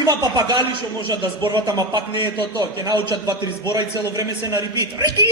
Има папагали што можат да зборват, ама пак не е тоа. Ќе научат 2-3 збора и цело време се на репит. Рики.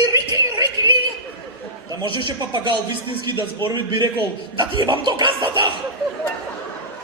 Да можеше папагал вистински да зборви, би рекол, да ти ебам до газдата!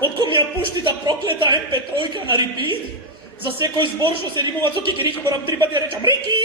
Откој ми ја пушти да проклета MP3 на репит, за секој збор што се римува со кикирики морам 3 пати да речам Рики.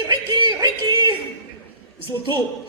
Злато,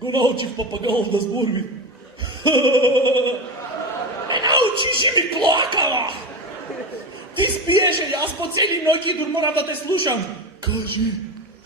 го научив папагалов да зборви. Ме научиш и ми клоакава! Ти спиеше, јас по цели ноќи дур морам да те слушам. Кажи,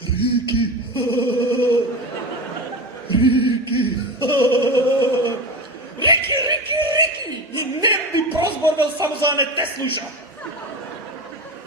Рики. Рики. И не би прозборвел само за да не те слуша.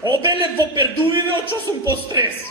Обеле во пердувиве од што сум по стрес.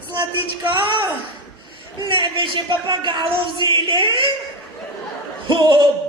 Златичко, не беше папагалов зелен?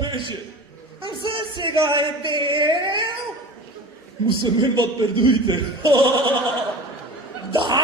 Беше. За сега е бел. Му се менват пердуите. Да,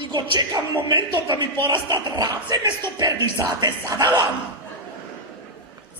и го чекам моментот да ми порастат раце место пердуи, за да те задавам.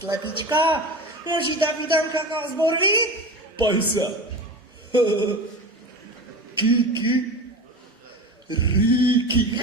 Златичко, може да видам како зборви? Пајса. Кики. Рики.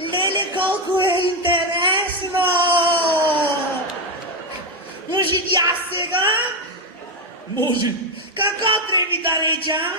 Леле, колко е интересно! Може и аз сега? Може. Како треба да речам?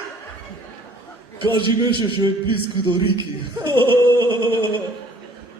Кажи нешто што е близко до Рики.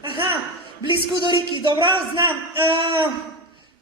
Аха, близко до Рики, добро, знам.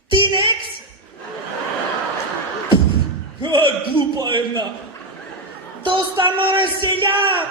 Тинекс? Глупа една. Доста мој селјак!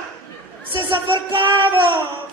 Се зафркава!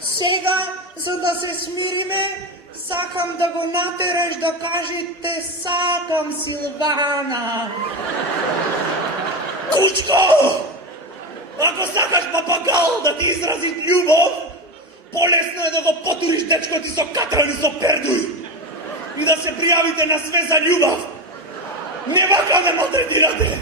Сега, за да се смириме, сакам да го натераш да каже те сакам, Силвана. Кучко! Ако сакаш папагал да ти изрази љубов, полесно е да го потуриш дечко ти со катран и со пердуј. И да се пријавите на све за љубов. Не вака ме малтретирате!